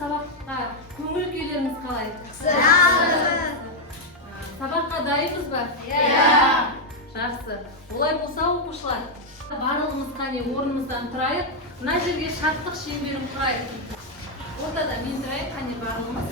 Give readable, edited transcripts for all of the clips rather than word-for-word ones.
сабаққа көңіл күйлеріңіз қалай? Сабаққа дайынбыз ба? Жақсы. Олай болса оқушылар, барлығымыз қане орнымыздан тұрайық. Мына жерге шаттық шеңберін құрайық. Ортада мен тұрайық, қане барлығымыз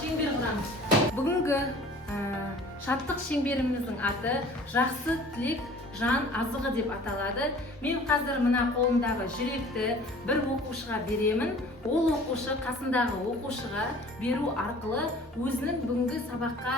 шеңбер құрамыз. Бүгінгі шаттық шеңберіміздің аты жақсы тілек жан азығы деп аталады. Мен қазір мына қолымдағы жүректі бір оқушыға беремін. Ол оқушы қасындағы оқушыға беру арқылы өзінің бүгінгі сабаққа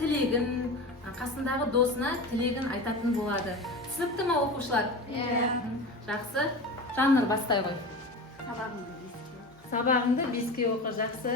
тілегін, қасындағы досына тілегін айтатын болады. Түсінікті ме оқушылар? Жақсы. Жаннұр, бастай ғой. Сабағыңды беске оқы. Жақсы.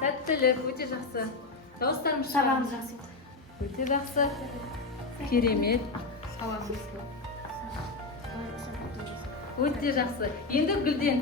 Сәттілік, өте жақсы. Дауыстарым Сабағымыз жақсы. Өте жақсы. Керемет. Өте жақсы. Енді Гүлден,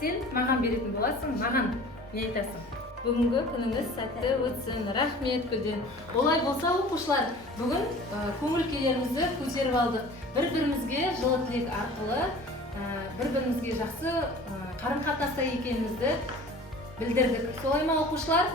сен маған беретін боласың, маған не айтасың? Бүгінгі күніңіз сәтті өтсін. Рахмет, Гүлден. Олай болса, оқушылар, бүгін көңіл күйлерімізді көтеріп алдық. Бір-бірімізге жылы тілек арқылы, бір-бірімізге жақсы қарым-қатынаста екенімізді білдірдік. Солай ма, оқушылар?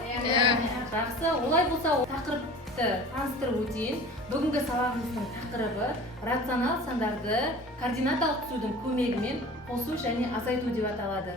Жақсы. Олай болса, тақырыпты таныстырып өтейін. Бүгінгі сабағымыздың тақырыбы рационал сандарды координаталық түсудің көмегімен қосу және азайту деп аталады.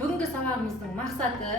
Бүгінгі сабағымыздың мақсаты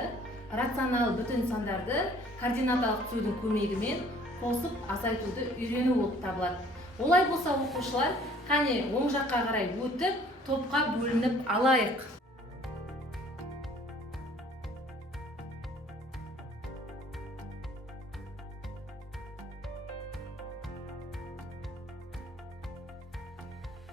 рационал бүтін сандарды координаталық түсудің көмегімен қосып азайтуды үйрену болып табылады. Олай болса, оқушылар, қане оң жаққа қарай өтіп, топқа бөлініп алайық.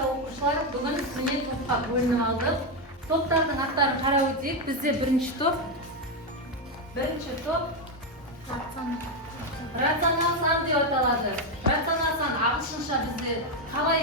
Оқушылар, бүгін міне топқа бөлініп алдық. Топтардың аттарын қарап өтейік. Бізде бірінші топ рационал сан деп аталады. Рационал сан ағылшынша бізде қалай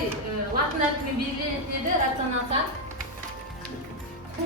латын әрпімен белгіленетін еді? Рационал сан q,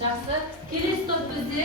жақсы. Келесі топ бізде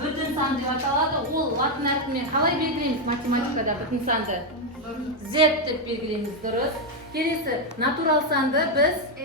бүтін сан деп аталады. Ол латын әрпімен қалай белгілейміз математикада бүтін санды? Z деп белгілейміз, дұрыс. Келесі натурал санды біз n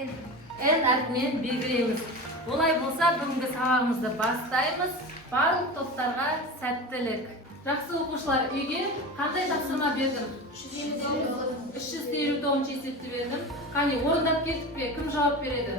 әрпімен белгілейміз. Олай болса, бүгінгі сабағымызды бастаймыз. Барлық топтарға сәттілік. Жақсы оқушылар, үйге қандай тапсырма бердім? 359 есепті бердім. Қане, орындап кеттік пе? Кім жауап береді?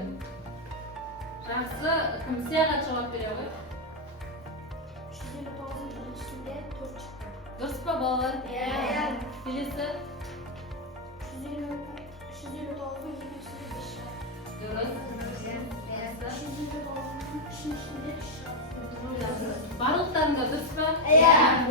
Жақсы, кім сияға жауап бере ғой? 359-ның ішінде 4 шықты. Дұрыс па, балалар? Келесі? 359-ның екіншісінде 5 шықты. Дұрыс. 359-ның үшіншісінде 3 шықты. Барлықтарында дұрыс па?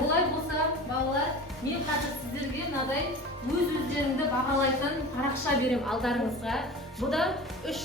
Олай болса, балалар, мен қазір сіздерге мынадай өз-өздеріңді бағалайтын парақша берем алдарыңызға. Бұда 3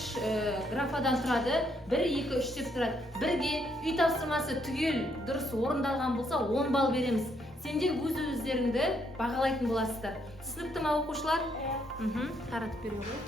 графадан тұрады, 1, 2, 3 деп тұрады. Бірге үй тапсырмасы түгел дұрыс орындалған болса 10 балл береміз. Сендер өз-өздеріңді бағалайтын боласыздар. Түсінікті ме, оқушылар? Таратып бере ғой.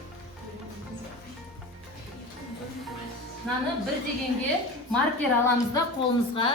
Мынаны 1 дегенге маркер аламыз да қолымызға,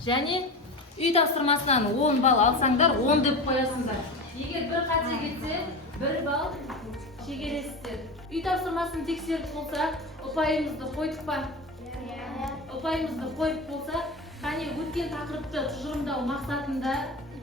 және үй тапсырмасынан 10 балл алсаңдар, 10 деп қоясыңдар. Егер бір қате кетсе, 1 балл шегересіздер. Үй тапсырмасын тексеріп болса, ұпайымызды қойдық па? Ұпайымызды қойып болса, қане өткен тақырыпты тұжырымдау мақсатында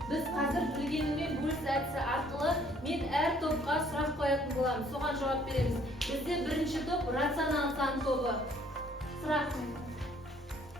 біз қазір білгеніммен бөліс әдісі арқылы мен әр топқа сұрақ қоятын боламын. Соған жауап береміз. Бізде бірінші топ рационал сан тобы. Сұрақ: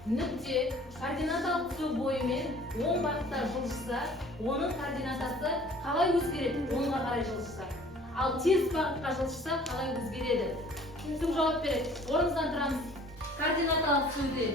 нүкте координаталық түсу бойымен 10 бағытта жылжыса, оның координатасы қалай өзгереді? 10-ға қарай жылжыса. Ал теріс бағытқа жылжыса, қалай өзгереді? Кім жауап береді? Орнымыздан тұрамыз. Координаталық түсуде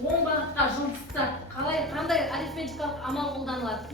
10 бағытқа жылжыса, қандай арифметикалық амал қолданылады?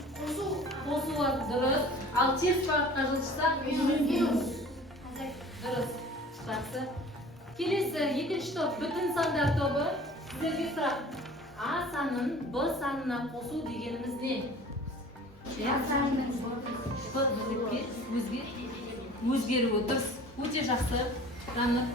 Қосу дұрыс. Ал теріс бағытқа жылжыса, дұрыс. Жақсы. Келесі екінші топ бүтін сандар тобы. Сіздерге сұрақ: А санын Б санына қосу дегеніміз не? Өзгеруі дұрыс. Өте жақсы. Жаннұр,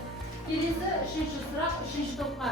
Келесі үшінші сұрақ, үшінші топқа.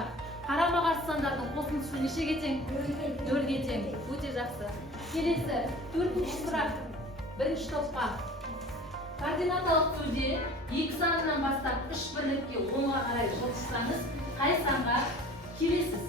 Қарама-қарсы сандардың қосындысы нешеге тең? 4-ге тең. Өте жақсы. Келесі төртінші сұрақ, бірінші топқа. Координаталық түрде екі санынан бастап үш бірлікке 10-ға қарай жылжытсаңыз, қай санға келесіз?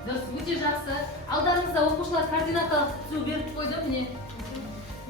Дұрыс, өте жақсы. Алдарыңызда оқушылар координаталық түзу беріп қойды, міне.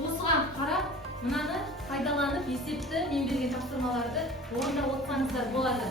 Осыған қарап, мынаны пайдаланып есепті мен берген тапсырмаларды орындап отырсаңыздар болады.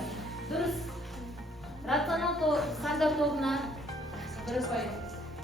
Дұрыс. Рационал сандар тобына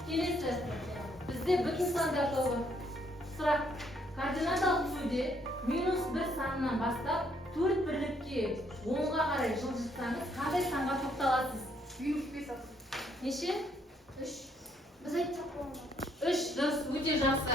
келесі. Бізде бүтін сандар тобы. Сұрақ. Координаталық түзуде -1 санынан бастап 4 бірлікке 10-ға қарай жылжытсаңыз, қандай санға тоқталасыз? -5. Неше? 3. Біз айтсақ болмайды. 3, дұрыс, өте жақсы.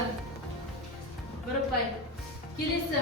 Бір ұпай. Келесі.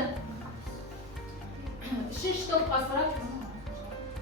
Үшінші топқа сұрақ.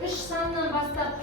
3 санынан бастап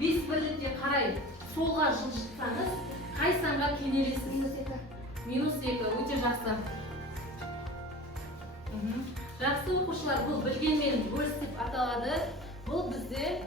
5 бірлікке қарай солға жылжытсаңыз, қай санға кенелесіз? -2, өте жақсы. Жақсы оқушылар, бұл білгенмен бөліс деп аталады. Бұл бізде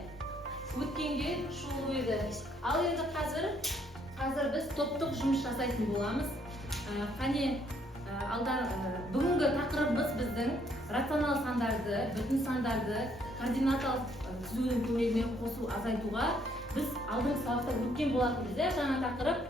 өткенге шолу еді. Ал енді қазір біз топтық жұмыс жасайтын боламыз. Қане, бүгінгі тақырыбымыз біздің рационал сандарды, бүтін сандарды, координаталық түзудің көмегімен қосу, азайтуға біз алдыңғы сабақта өткен болатынбыз, жаңа тақырып.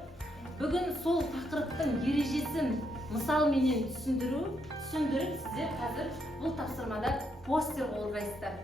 Бүгін сол тақырыптың ережесін мысалменен түсіндіріп, сіздер қазір бұл тапсырмада постер қорғайсыздар.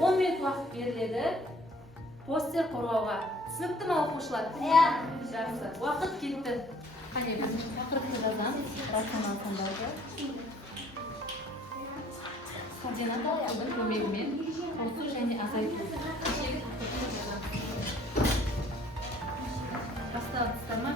10 минут уақыт беріледі постер қорғауға. Түсінікті ме оқушылар? Жақсы. Уақыт кетті. Қане, біз тақырыпты жазамыз. Рационал сандарды. Координаталардың көмегімен қосу және азайту. Басталыстар ма?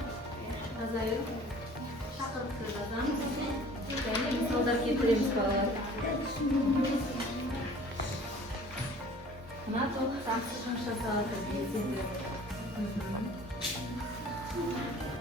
Азайу. Тақырыпты жазамыз. Және мысалдар келтіреміз балалар. Мына топ жақсы жұмыс жасалады белсенді.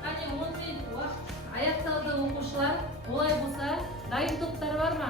Қане, 10 минут уақыт аяқталды оқушылар. Олай болса, дайын топтар бар ма?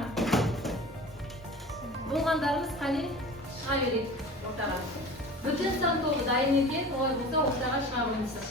Болғандарымыз қане шыға берейік ортаға. Бүтін сан тобы дайын екен, олай болса ортаға шыға қойыңыздар.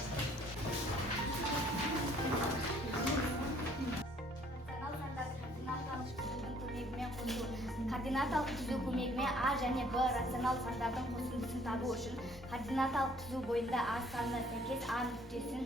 Координаталық түзу көмегімен А және Б рационал сандардың қосындысын табу үшін координаталық түзу бойында А санына сәйкес А нүктесін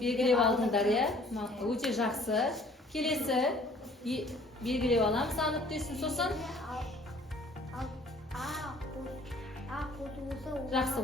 белгілеп алдыңдар, өте жақсы. Келесі белгілеп аламыз А нүктесін, сосын жақсы.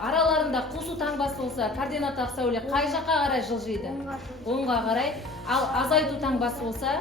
Араларында қосу таңбасы болса, координаталық сәуле қай жаққа қарай жылжиды? 10-ға қарай. Ал азайту таңбасы болса,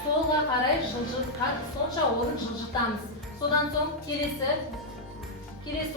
солға қарай жылжытқан, сонша орын жылжытамыз. Содан соң келесі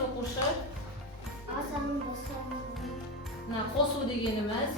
оқушы. Қосу дегеніміз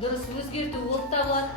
дұрыс, өзгерту болып табылады.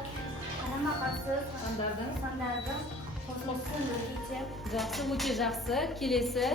Қарама-қарсы сандардың қосылысын өте. Жақсы, өте жақсы. Келесі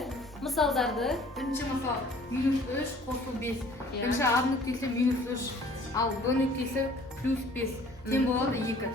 мысалдарды. Бірінші мысал -3 қосу 5. Бірінші А нүктесі -3, ал Б нүктесі +5. Тең болады 2.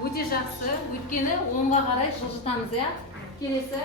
Өте жақсы. Өйткені 10-ға қарай жылжытамыз, иә? Келесі.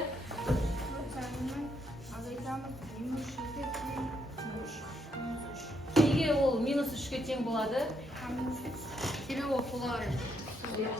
Неге ол -3-ке тең болады? Себебі ол солға қарай.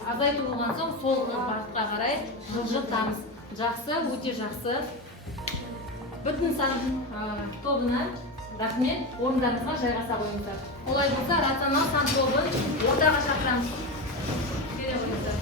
Азайту болған соң сол бағытқа қарай жылжытамыз. Жақсы, өте жақсы. Бүтін сан тобына рахмет, орындарыңызға жайғаса қойыңыздар. Олай болса, рационал сан тобын ортаға шақырамыз. Келе қойыңыздар.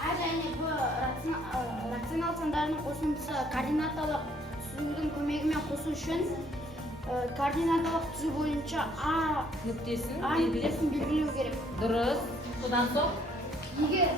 А және Б рационал сандарының қосындысы координаталық түзудің көмегімен қосу үшін координаталық түзу бойынша А нүктесін белгілеу керек. Дұрыс. Содан соң Егер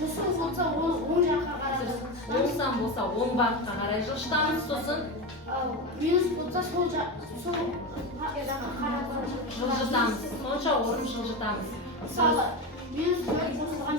қосу болса, ол оң жаққа қарай. оң сан болса, оң бағытқа қарай жылжытамыз. Сосын минус болса, сол жаққа қарай жылжытамыз. Сонша орын жылжытамыз. Мысалы, минус 4 қосылған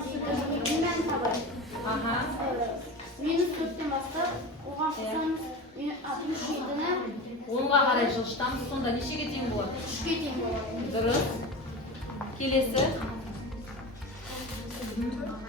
2 мән табайық. Аха. Минус 4-тен бастап, оған қосамыз плюс 7-ні 10-ға қарай жылжытамыз. Сонда нешеге тең болады? 3-ке тең болады. Дұрыс. Келесі.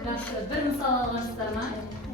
Жақсы. Бір мысал алғансыздар ма?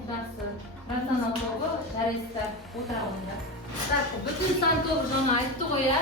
Жақсы. Рационал тобы жарайсыздар. Отыра алыңдар. Так, бүтін сан тобы жаңа айтты ғой, иә?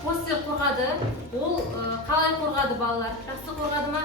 После қорғады. Ол қалай қорғады балалар? Жақсы қорғады ма?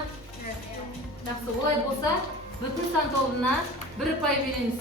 Жақсы. Олай болса, бүтін сан тобына 1 ұпай береміз.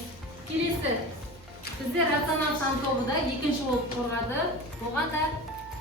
Келесі. Бізде рационал сан тобы да екінші болып қорғады. Оған да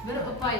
1 ұпай.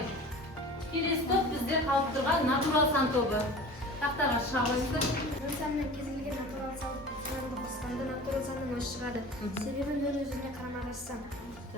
Келесі топ бізде қалып тұрған натурал сан тобы. Тақтаға шыға қойыңыздар. Нөл санның кез келген натурал санды қосқанда натурал санның өзі шығады. Себебі нөл өзіне қарама-қарсы сан. А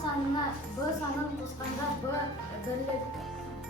санына Б санын қосқанда Б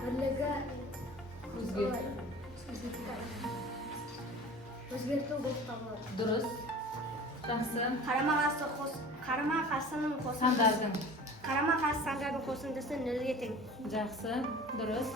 бірлігі өзгерту болып табылады. Дұрыс. Жақсы. Қарама-қарсының Сандардың. қарама-қарсы сандардың қосындысы нөлге тең. Жақсы. Дұрыс.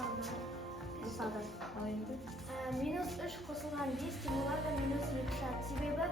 Минус 3 қосылған 5 тең болады минус 2 шығады. Себебі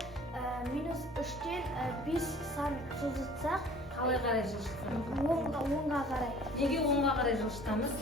минус 3-тен 5 сан созылтсақ, Қалай қарай жылжытамыз? 10-ға қарай. Неге 10-ға қарай жылжытамыз?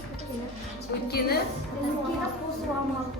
Өйткені? Қосу амалы.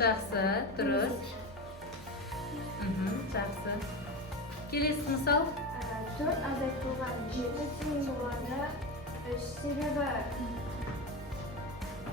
Жақсы. Дұрыс. Жақсы. Келесі мысал. 4 азайтылған 7 тең болады. Себебі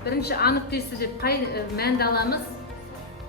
Бірінші А нүктесі деп қай мәнді аламыз?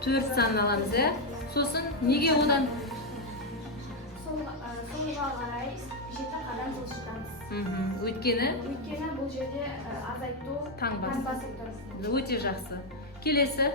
4 санын аламыз, иә? Сосын неге одан? Солға қарай 7 қадам жылжытамыз. Өйткені? Өйткені бұл жерде азайту Таңбасы. Өте жақсы. Келесі.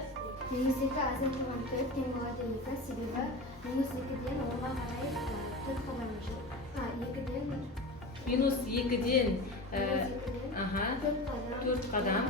Минус 2 азайтылған 4 тең болады 2. Себебі минус 2-ден 10-ға қарай 4 қадам жылжытамыз. Минус 2-ден 4 қадам.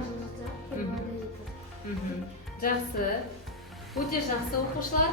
Жақсы. Өте жақсы оқушылар.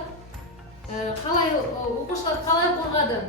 Оқушылар қалай қорғады?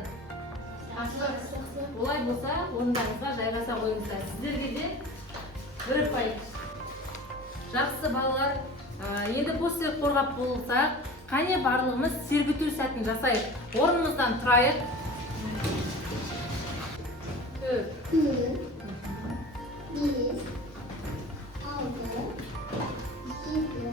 Олай болса, орындарыңызға жайғаса қойыңыздар. Сіздерге де 1 ұпай. Жақсы балалар. Енді после қорғап болсақ, қане барлығымыз сергіту сәтін жасайық. Орнымыздан тұрайық. 4,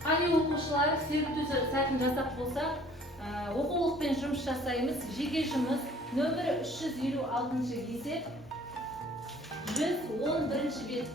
Қане оқушылар сергіту сәтін жасап болсақ, оқулықпен жұмыс жасаймыз. Жеке жұмыс нөмірі 356 есеп 111 бет.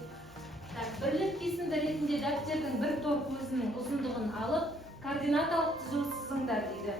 Бірлік кесінді ретінде дәптердің бір тор көзінің ұзындығын алып, координаталық түзу сызыңдар дейді.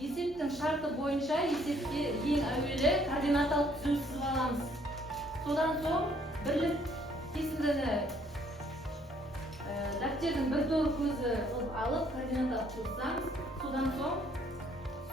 Есептің шарты бойынша есепке ең әуелі координаталық түзу сызып аламыз. Содан соң бірлік кесіндіні дәптердің бір тор көзі қылып алып, координаталық түзсаңыз, содан соң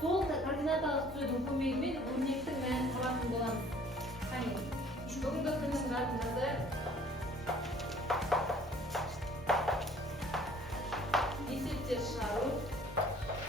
сол координаталық түзудің көмегімен өрнектің мәнін табатын боламыз. Бүгінгі күннің бәрін жазайық. Есептер шығару.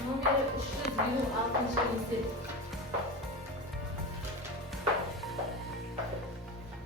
Номері 356 есеп.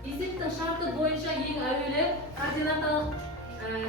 Есептің шарты бойынша ең әуелі координаталық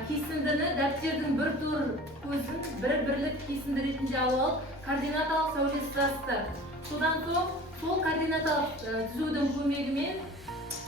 кесіндіні дәптердің бір тор көзін бірлік кесінді ретінде алып, координаталық сәуле сызасыздар. Содан соң сол координаталық түзудің көмегімен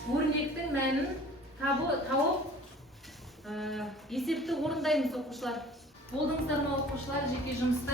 өрнектің мәнін тауып есепті орындаймыз оқушылар. Болдыңыздар ма оқушылар жеке жұмысты?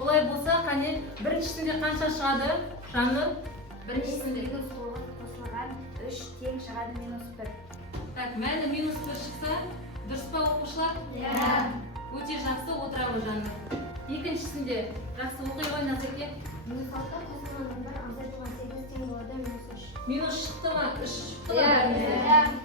Олай болса, қане біріншісінде қанша шығады? Жаңы біріншісінде қосылған 3 тең шығады минус 1. Мәні минус 1 шықса, дұрыс па оқушылар? Өте жақсы, отыра ғой жаңы. Екіншісінде жақсы оқи ғой Назеке? Минус 6 қосылған 1 азайтылған 8 тең болады минус 3. Минус шықты ма? 3 шықты ма?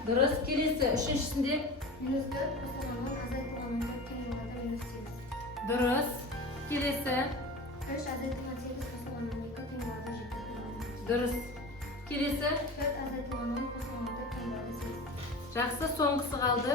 Дұрыс. Келесі үшіншісінде? Минус 4 қосылған 10 азайтылған 14 тең болады минус 8. Дұрыс. Келесі? 3 азайтылған 8 қосылған 12 тең болады 7 тең болады. Дұрыс. Келесі? 4 азайтылған 10 қосылған 6 тең болады 8. Жақсы, соңғысы қалды.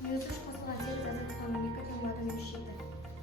Минус 3 қосылған 8 азайтылған 12 тең болады минус 7.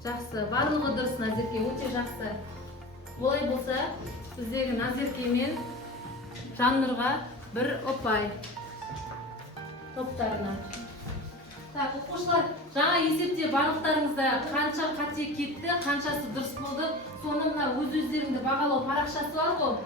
Жақсы, барлығы дұрыс Назерке, өте жақсы. Олай болса, сіздегі Назерке мен Жаннұрға 1 ұпай топтарына. Так, оқушылар, жаңа есепте барлықтарыңызда қанша қате кетті, қаншасы дұрыс болды, соны мына өз-өздеріңді бағалау парақшасы бар ғой.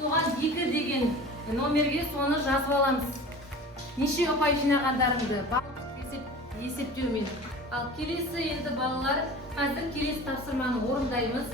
Соған 2 деген номерге соны жазып аламыз. Неше ұпай жинағандарыңды барлық есептеумен. Ал келесі енді балалар, қазір келесі тапсырманы орындаймыз.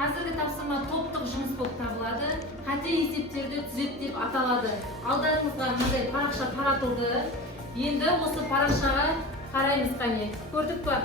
Қазіргі тапсырма топтық жұмыс болып табылады. Қате есептерді түзет деп аталады. Алдарыңызға мынандай парақша таратылды. Енді осы парақшаға қараймыз қане. Көрдік па?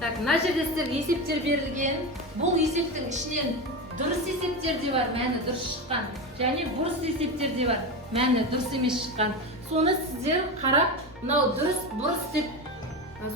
Так, мына жерде сіздерге есептер берілген. Бұл есептің ішінен дұрыс есептер де бар, мәні дұрыс шыққан. Және бұрыс есептер де бар, мәні дұрыс емес шыққан. Соны сіздер қарап, мынау дұрыс, бұрыс деп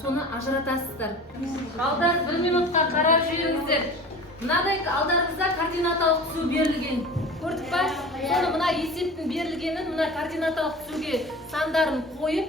соны ажыратасыздар. Балдар 1 минутқа қарап жіберіңіздер. Мынадай алдарыңызда координаталық түсу берілген. Көрдік па? Соны мына есептің берілгенін мына координаталық түсуге сандарын қойып,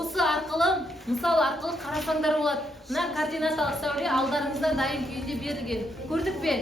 осы арқылы, мысал арқылы қарасаңдар болады. Мына координаталық сәуле алдарыңызда дайын күйінде берілген. Көрдік пе?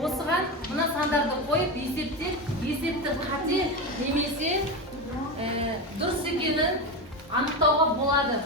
Осыған мына сандарды қойып, есептің қате немесе дұрыс екенін анықтауға болады.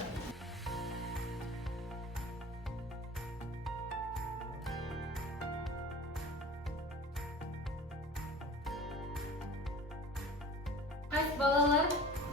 Қайсы балалар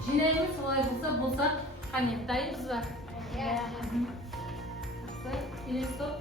жинаймыз, солай болса, қане, дайынбыз ба? Келесі топ.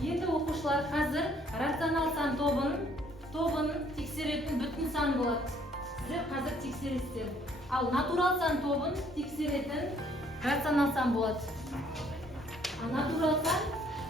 Енді оқушылар қазір рационал сан тобын тексеретін бүтін сан болады. Сіздер қазір тексересіздер. Ал натурал сан тобын тексеретін рационал сан болады. Ал натурал сан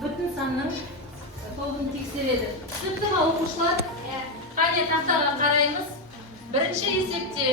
бүтін санның тобын тексереді. Түсінікті ма оқушылар? Қане тақтаға қараймыз. Бірінші есепте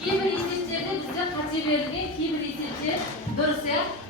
кейбір есептерде бізде қате берілген, кейбір есептер дұрыс.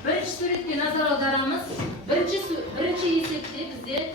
Бірінші суретке назар аударамыз. Бірінші есепте бізде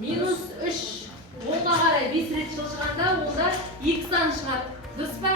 -3 10-ға қарай 5 рет жылжығанда онда 2 сан шығады. Дұрыс па?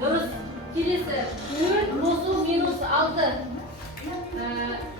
Дұрыс. Келесі 4 қосу -6.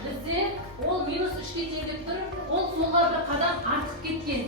Бізде ол -3-ке тең деп тұр. Ол солға бір қадам артық кеткен.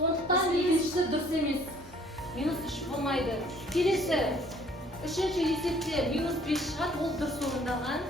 Сондықтан екіншісі дұрыс емес. -3 болмайды. Келесі үшінші есепте -5 шығады, ол дұрыс орындалған.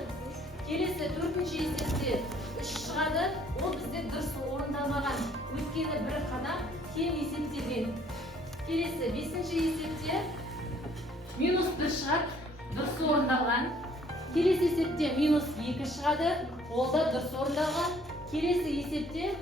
Келесі төртінші есепте 3 шығады, ол бізде дұрыс орындалмаған. Өйткені бір қадам кем есептелген. Келесі бесінші есепте -1 шығады, дұрыс орындалған. Келесі есепте -2 шығады, ол да дұрыс орындалған. Келесі есепте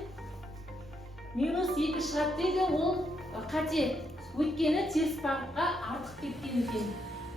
-2 шығады дейді, ол қате. Өйткені теріс бағытқа артық кеткен екен.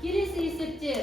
Келесі есепте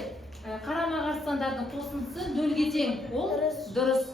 қарама-қарсы сандардың қосындысы 0-ге тең, ол дұрыс.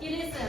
Келесі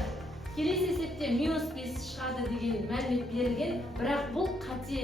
есепте -5 шығады деген мәлімет берілген, бірақ бұл қате.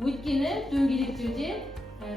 Өйткені дөңгелектеуде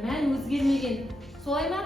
мән өзгермеген. Солай ма?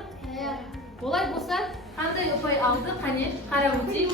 Олай болса, қандай ұпай алды? Қане, қарап өтейік.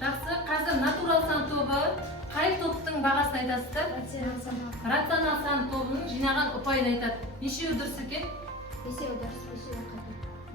Жақсы, қазір натурал сан тобы қай топтың бағасын айтасыздар? Рационал сан тобының жинаған ұпайын айтады. Нешеуі дұрыс екен?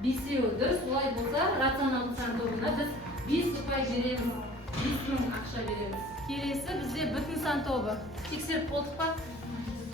5-еуі дұрыс. Олай болса, рационал сан тобына біз 5 ұпай береміз. 5.000 ақша береміз. Келесі бізде бүтін сан тобы. Тексеріп болдық па?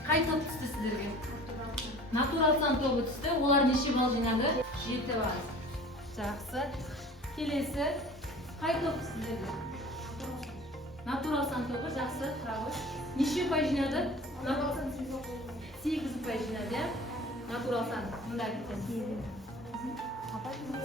Қай топ түсті сіздерге? Натурал сан тобы түсті. Олар неше балл жинады? 7 балл. Жақсы. Келесі қай топ сіздерге? Натурал сан тобы жақсы. Неше ұпай жинады? 8 ұпай жинады. Натурал сан. Мұнда кеткен.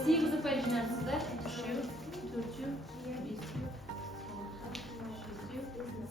8 ұпай жинадыңыздар. 3, 4, 5,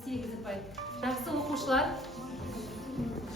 8 ұпай. Жақсы оқушылар.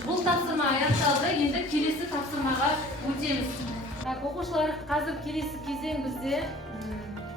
Бұл тапсырма аяқталды. Енді келесі тапсырмаға өтеміз. Оқушылар, қазір келесі кезең бізде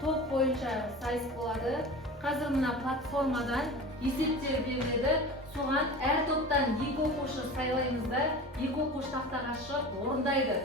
топ бойынша сайыс болады. Қазір мына платформадан есептер беріледі. Соған әр топтан 2 оқушы сайлаймыздар. 2 оқушы тақтаға шығып орындайды.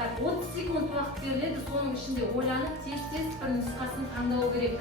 30 секунд уақыт беріледі. Соның ішінде ойланып, тез-тез бір нұсқасын таңдау керек.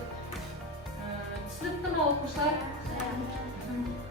Түсінікті ме оқушылар?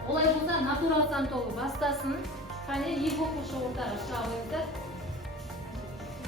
Олай болса, натурал сан тобы бастасын. Қане 2 оқушы ортаға шыға қойыңыздар.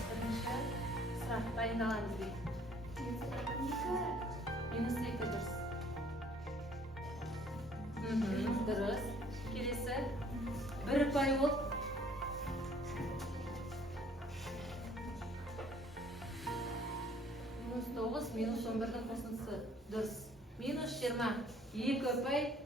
Бірінші сұрақ дайындаламыз дейді. -2 дұрыс. Дұрыс. Келесі 1 ұпай болып 1-дің қосындысы дұрыс. Минус 20. 2 ұпай.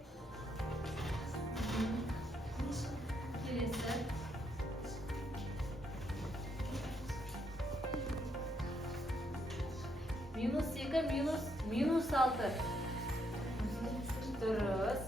Келесі. Минус 2, минус 6. Дұрыс.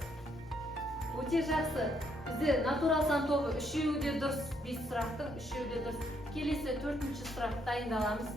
Өте жақсы. Бізде натурал сан тобы үшеуі де дұрыс. 5 сұрақтың үшеуі де дұрыс. Келесі 4-ші сұрақ дайындаламыз.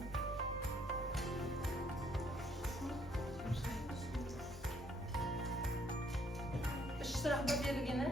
Үш сұрақ па берілгені?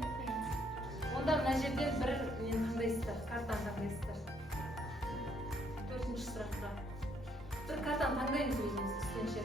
Онда мына жерден бір таңдайсыздар, картаны таңдайсыздар. 4-ші сұраққа. Бір картаны таңдаймыз өзіміз үстенше.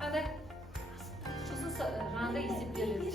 Қандай? Сосын жаңағыдай есеп береді.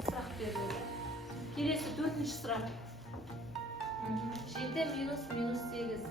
Сұрақ береді. Келесі 4-ші сұрақ. 7 минус 8.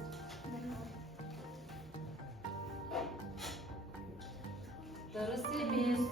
Дұрыс емес.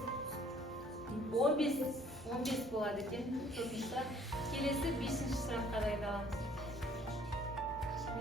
15 болады екен. 4-ші сұрақ. Келесі 5-ші сұраққа дайындаламыз.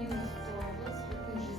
Минус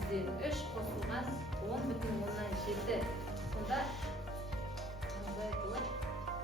9,3 қосылған 10,7. Сонда қандай болады?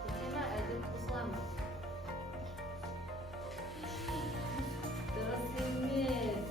Кетема әлде қосыламыз. Дұрыс емес.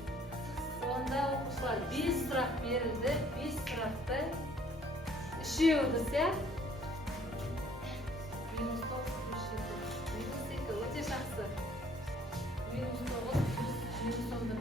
Сонда оқушылар 5 сұрақ берілді. 5 сұрақты үшеуі дұрыс, иә? Минус 9,7. Минус 2. Өте жақсы. Минус 9, минус 11.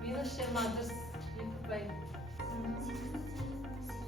Минус 20 дұрыс. 2 ұпай.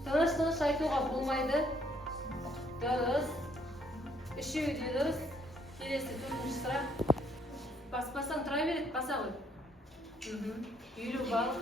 Тыныш айтуға болмайды. Дұрыс. Үшеуі де дұрыс. Келесі 4-ші сұрақ. Баспасаң тұра береді, баса ғой. 50 балл.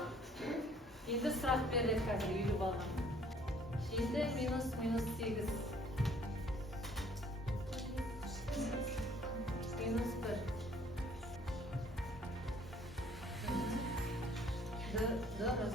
Енді сұрақ беріледі қазір 50 балға. 7 минус 8. Минус 1. Дұрыс.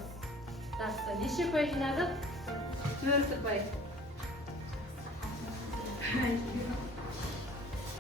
Жақсы. Неше ұпай жинадық? 4 ұпай.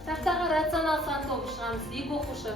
Тақтаға рационал сан тобы шығамыз. 2 оқушы.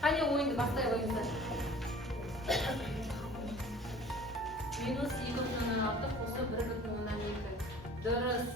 Қане ойынды бастай ойыңыздар. Минус 2,6 қосы 1,2. Дұрыс.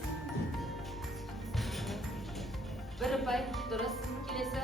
1 ұпай. Дұрыс. Келесі.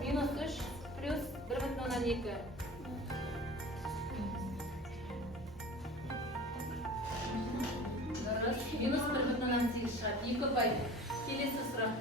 Минус 3 плюс 1,2. Дұрыс. Минус 1,8 шығады. 2 ұпай. Келесі сұрақ.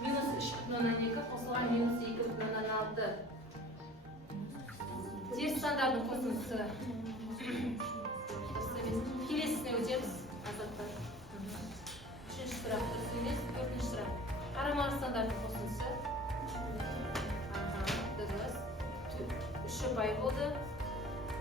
Минус 3,2 қосылған минус 2,6. Теріс сандардың қосындысы. Келесісіне өтеміз. Азаттар. 3-ші сұрақ дұрыс емес. 4-ші сұрақ. Қарама-қарсы сандардың қосындысы. Дұрыс. 3 ұпай болды.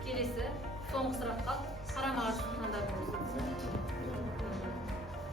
Келесі. Соңғы сұрақ қалды. Қарама-қарсы сандардың қосындысы.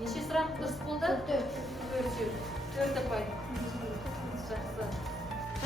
Неше сұрақ дұрыс болды? 4 ұпай. Жақсы.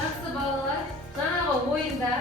Жақсы балалар. Жаңағы ойында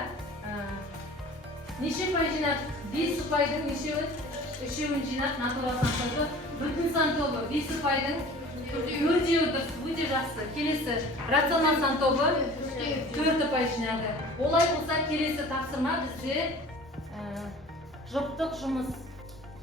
неше ұпай жинап? 5 ұпайдың үшеуін жинап, натурал сан тобы. Бүтін сан тобы 5 ұпайдың 4-еуі дұрыс. Өте жақсы. Келесі рационал сан тобы 4 ұпай жинады. Олай болса келесі тапсырма бізде жұптық жұмыс.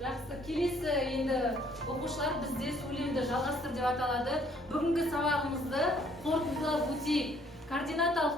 Жақсы. Келесі енді оқушылар бізде сөйлемді жалғастыр деп аталады. Бүгінгі сабағымызды қорытындылап өтейік. Координаталық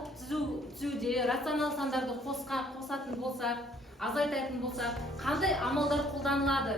түзуде рационал сандарды қосатын болсақ, азайтатын болсақ, қандай амалдар қолданылады?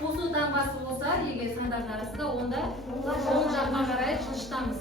Қосу таңбасы болса, егер сандардың арасында, онда оң жаққа қарай жылжытамыз.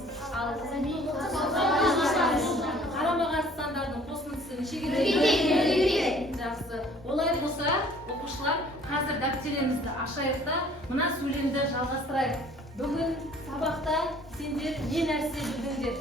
Қарама-қарсы сандардың қосындысы нешеге дейін? Жақсы. Олай болса, оқушылар, қазір дәптерлерімізді ашайық та, мына сөйлемді жалғастырайық. Бүгін сабақта сендер не нәрсе білдіңдер?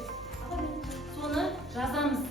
Соны жазамыз.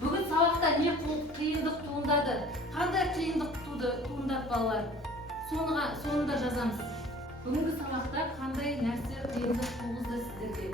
Бүгін сабақта не қиындық туындады? Қандай қиындық туындады балалар? Соны да жазамыз. Бүгінгі сабақта қандай нәрсе қиындық туғызды сіздерге?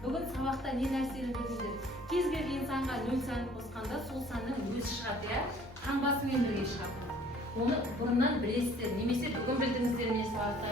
Бүгін сабақта не нәрсені білдіңдер? Кез келген санға 0 санын қосқанда сол санның өзі шығады, иә? Таңбасымен бірге шығады. Оны бұрыннан білесіздер, немесе бүгін білдіңіздер не сабақта.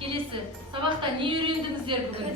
Келесі сабақта не үйрендіңіздер бүгін?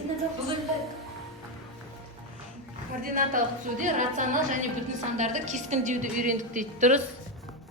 Координаталық түсуде рационал және бүтін сандарды кескіндеуді үйрендік дейді. Дұрыс.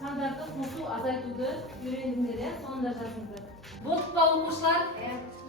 Сандарды қосу, азайтуды үйрендіңдер, иә? Соңында жазыңыздар. Болды па оқушылар?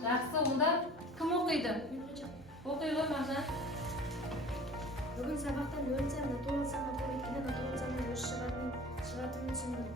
Жақсы, онда кім оқиды? Оқи ғой, Мағжан. Бүгін сабақта 0 сан, натурал сан, натурал санның өз шығатынын түсіндім.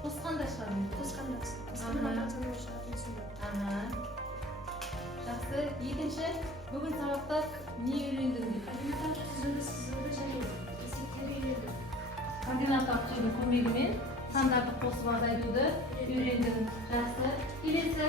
Қосқанда шығармын. Қосқанда натурал санның өз шығатынын түсіндім. Жақсы. Екінші, бүгін сабақта не үйрендіңдер? Координаталық түзуді, сызуды және есептерді үйрендім. Координаталық түсудің көмегімен сандарды қосып азайтуды үйрендім. Жақсы. Келесі,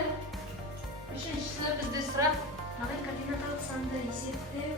үшіншісі бізде сұрақ. Координаталық санды есептеу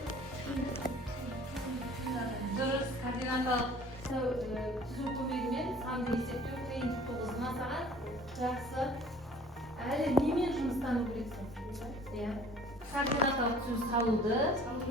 Дұрыс. Координаталық түзу көмегімен санды есептеу қиындық туғызма саған. Жақсы. Әлі немен жұмыстану керексің? Иә. Координаталық түзу салуды,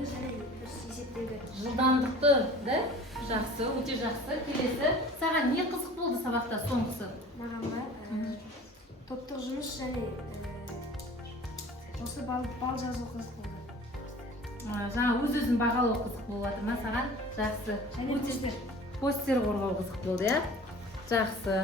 және есептеуді. жылдамдықты, да? Жақсы, өте жақсы. Келесі, саған не қызық болды сабақта соңғысы? Маған ба? Топтық жұмыс және осы бал жазу қызық болды. Жаңа өз-өзін бағалау қызық болып жатыр ма саған? Жақсы. Және Постер қорғау қызық болды, иә? Жақсы.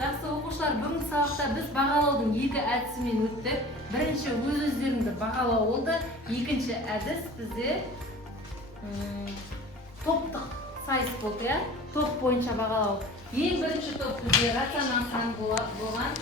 Жақсы оқушылар, бүгінгі сабақта біз бағалаудың екі әдісімен өттік. Бірінші өз-өздеріңді бағалау болды. Екінші әдіс бізде топтық сайыс болды, иә? Топ бойынша бағалау. Ең бірінші топ бізде рационал сан болған.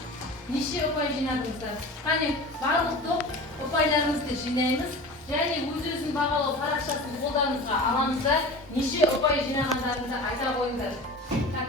Неше ұпай жинадыңыздар? Қане, барлық топ ұпайларымызды жинаймыз. Және өз-өзін бағалау парақшасын қолдарыңызға аламыздар. Неше ұпай жинағандарыңызды айта қойыңдар.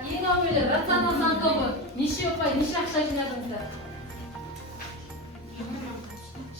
Ең әуелі рационал сан тобы неше ұпай, неше ақша жинадыңыздар?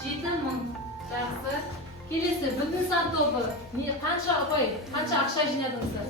7.000. Жақсы. Келесі бүтін сан тобы қанша ұпай, қанша ақша жинадыңыздар?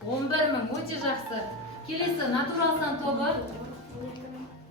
11.000. Өте жақсы. Келесі натурал сан тобы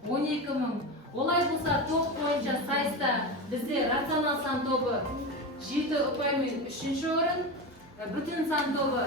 12.000. Олай болса топ бойынша сайыста бізде рационал сан тобы 7 ұпаймен 3-ші орын, бүтін сан тобы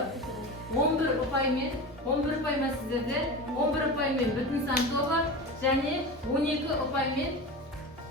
11 ұпаймен, 11 ұпаймен сіздерде, 11 ұпаймен бүтін сан тобы және 12 ұпаймен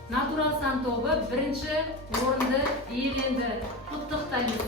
натурал сан тобы бірінші орынды иеленді. Құттықтаймыз.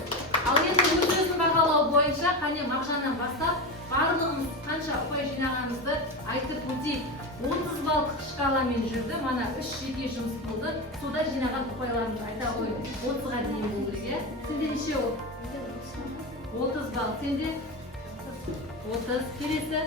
Ал енді өз-өзін бағалау бойынша қане Мағжаннан бастап барлығымыз қанша ұпай жинағанымызды айтып өтейік. 30 балл шкаламен жүрді. Мана 3 жеке жұмыс болды. Суда жинаған ұпайларымызды айта қойды. 30-ға дейін болды, иә? Сенде неше ол? 30 балл. Сенде? 30. Келесі?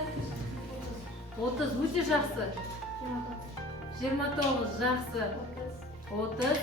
30. Өте жақсы. 29. Жақсы. 30.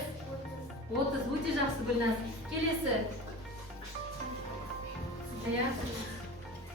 30. Өте жақсы Гүлназ. Келесі?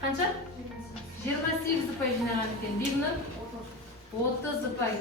Қанша? 28 ұпай жинаған екен. Бегнұр? 30 ұпай.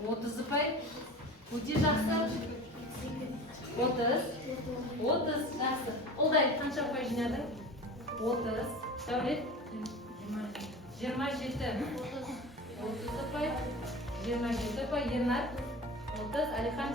30 ұпай. Өте жақсы. 30. 30 жақсы. Олдай қанша ұпай жинадың? 30. Дәулет? 27. 30 ұпай. 27 ұпай. Ернар? 30. Алихан?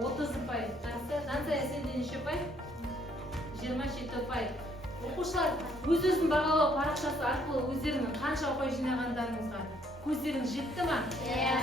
30 ұпай. Жақсы. Жансая, сенде неше ұпай? 27 ұпай. Оқушылар, өз-өзін бағалау парақшасы арқылы өздерінің қанша ұпай жинағандарыңызға көздеріңіз жетті ма? Иә.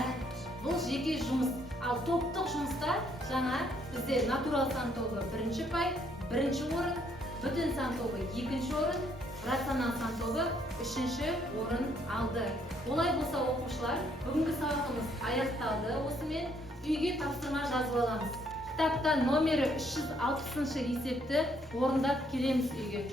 Бұл жеке жұмыс. Ал топтық жұмыста жаңа бізде натурал сан тобы бірінші ұпай, бірінші орын, бүтін сан тобы екінші орын, рационал сан тобы үшінші орын алды. Олай болса оқушылар, бүгінгі сабағымыз аяқталды. Осымен үйге тапсырма жазып аламыз. Кітапта номері 360 есепті орындап келеміз үйге.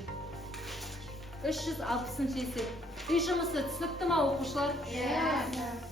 360 есеп. Үй жұмысы түсінікті ма оқушылар?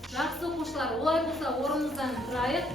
Жақсы оқушылар, олай болса орнымыздан тұрайық.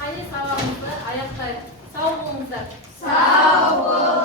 Қане сабағымызды аяқтайық. Сау болыңыздар. Сау бол!